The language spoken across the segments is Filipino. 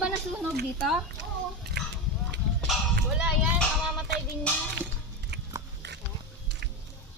ba nasunog dito? Oo. Wala yan, mamamatay din yan.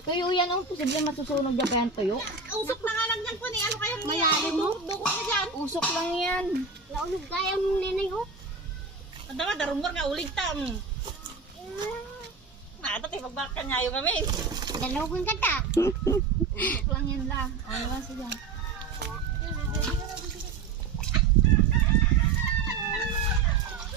Tuyo yan, oh. Posible masusunog dyan pa yan tuyo. Usok na nga lang yan po ni. Ano kayang Malalim mo? Duko na dyan. Usok lang yan. Launog kaya mong nenay ko. Ang dama, darumor nga ulig tam. Mata, pagbaka nyayo kami. Dalawagan ka ta. Usok lang yan la. Ano ba siya?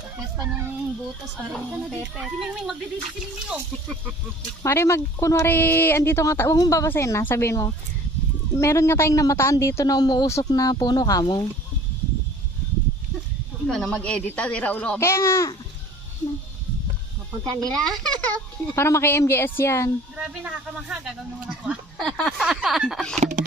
Sakit pa ng butas pa rin yung pepe. Si Mingming, magdididi si Mingming oh. Mari kunwari, andito nga, huwag mong babasahin na, sabihin mo. Meron nga tayong namataan dito na umuusok na puno kamo. Ikaw na mag-edit, di Raulo ka ba? Kaya nga, Mapunta nila. para maki-MJS yan. Grabe, nakakamangha. Gagawin naman ako ah.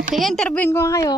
Sige, interviewin ko nga kayo.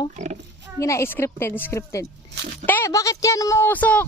Gina, scripted. Te, bakit yan umuusok?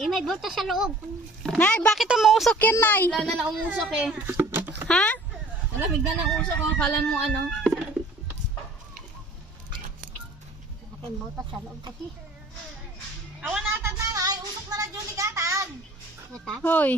Eh, may butas sa loob. Nay, bakit umuusok yan, Nay? Wala na umusok eh. Ha? Malamig na usok kung akala mo ano. May butas sa loob kasi. Awan natad na nga, ay usok na na Julie gatag. Nata? Hoy,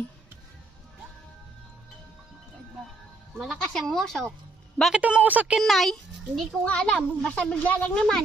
Malakas ang musok. bakit umuusok yan, Nay? Hindi ko nga alam. Basta bigla lang naman.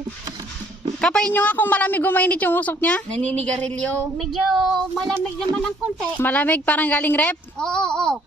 Kapain nyo nga kung malamig o mainit yung usok niya. Naninigarilyo. Medyo malamig naman ang konti. Malamig, parang galing rep. Oo.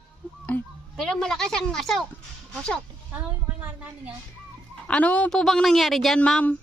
Ay. Pero malakas ang asok. Musok. Tanongin mo kay Mari namin nga. Ano po bang nangyari dyan, ma'am?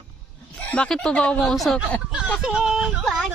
Bakit po ba umuusok? Kasi, kuwan,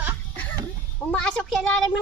umaasok siya lalim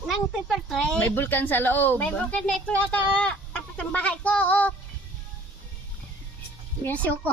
ng paper tray. May bulkan sa loob. May broken na ito yata. Tapos ang bahay ko, oh. Minasyo ko.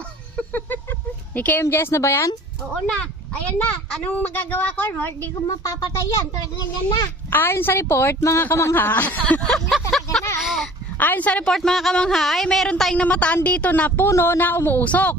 MJS na ba yan? Oo na. Ayan na. Anong magagawa ko? Hindi ko mapapatay yan. Talagang ganyan na. Ayon sa report, mga kamangha. Ganyan talaga na, oh. Ayon sa report, mga kamangha, ay mayroon tayong namataan dito na puno na umuusok.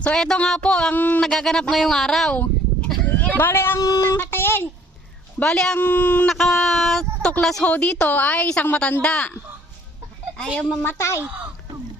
So, eto nga po ang nagaganap ngayong araw. Patayin. Bali ang nakatuklas ho dito ay isang matanda. Ayaw mamatay.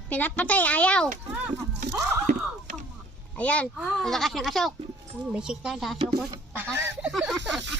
Pinapatay, ayaw. Ayan. Malakas ng asok. Basic ka, asok ko. Takas.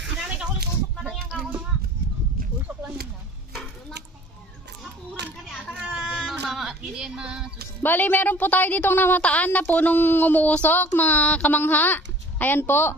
Sinanay ka ulit usok na lang yan kako na nga. Usok lang yan na. Nakuran ka ni ata ka. Hindi yan masusunod. Bali, meron po tayo ditong namataan na punong umuusok, mga kamangha. Ayan po.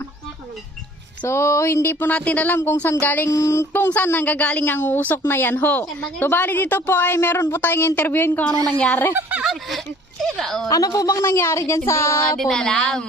So, hindi po natin alam kung saan nanggagaling ang uusok na yan ho. So, bali dito po ay meron po tayong interviewin kung anong nangyari. Ano po bang nangyari dyan Hindi ko sa nga din puno? alam.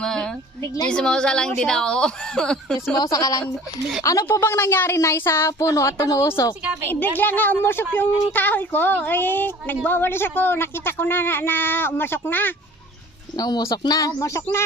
Chismosa lang din ako. Chismosa ka lang. Ano po bang nangyari na sa puno at umuusok? Bigla nga umusok yung kahoy ko. Nagbawalis ako. Nakita ko na umusok na. Na umusok na. Umusok na.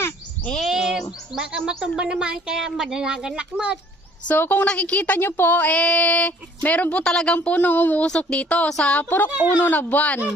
Baka matumba naman kaya madalagan lakmot. So, kung nakikita nyo po, meron po talagang punong umuusok dito sa purok uno na buwan.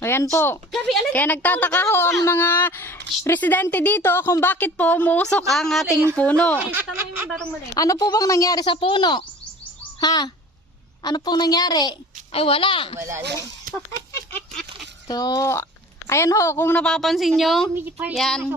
Ayan po. Kaya nagtataka ho ang mga residente dito kung bakit po umuusok ang ating puno. Ano po bang nangyari sa puno? Ha? Ano pong nangyari? Ay, wala. Wala lang. So, ayan ho, kung napapansin nyo, yan.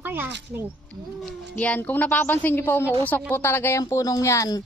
Yan, kung napapansin nyo po, umuusok po talaga yung punong yan.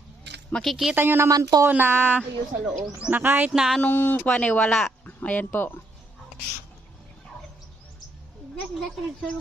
Makikita nyo naman po na, Tuyo sa loob. na kahit na anong kwan wala. Ayan po.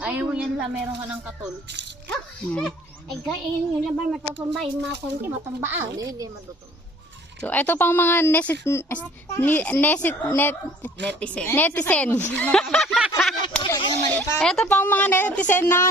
Ayaw mo yan lang, meron ka ng katol. Yun naman matutumba. Yung mga konti matumba. Hindi matutumba. So, ito pang mga netizen. Ito pang mga netizen na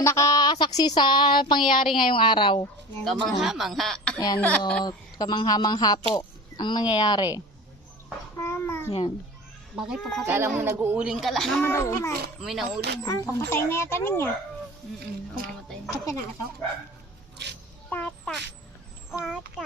nakasaksi sa pangyayari ngayong araw. Kamangha-mangha. Ayan o, kamangha-mangha po ang nangyayari. Yan. Bagay papatay Kala mo nag-uuling ka lang. May nang-uling. Papatay na yata niya. Mamamatay na. Pati na ato.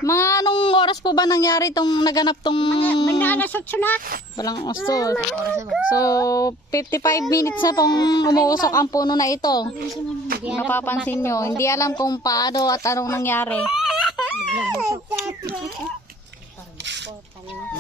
Mga anong oras po ba nangyari itong naganap tong Banda na sunak. walang ostol? So, 55 minutes na pong umuusok ang puno na ito. Kung napapansin nyo, hindi alam kung paano at anong nangyari.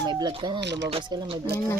May vlog ka na, lumabas ka lang, may vlog ka.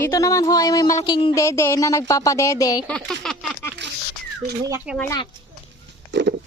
Dito naman ho ay may malaking dede na nagpapadede. Iyak naman lahat.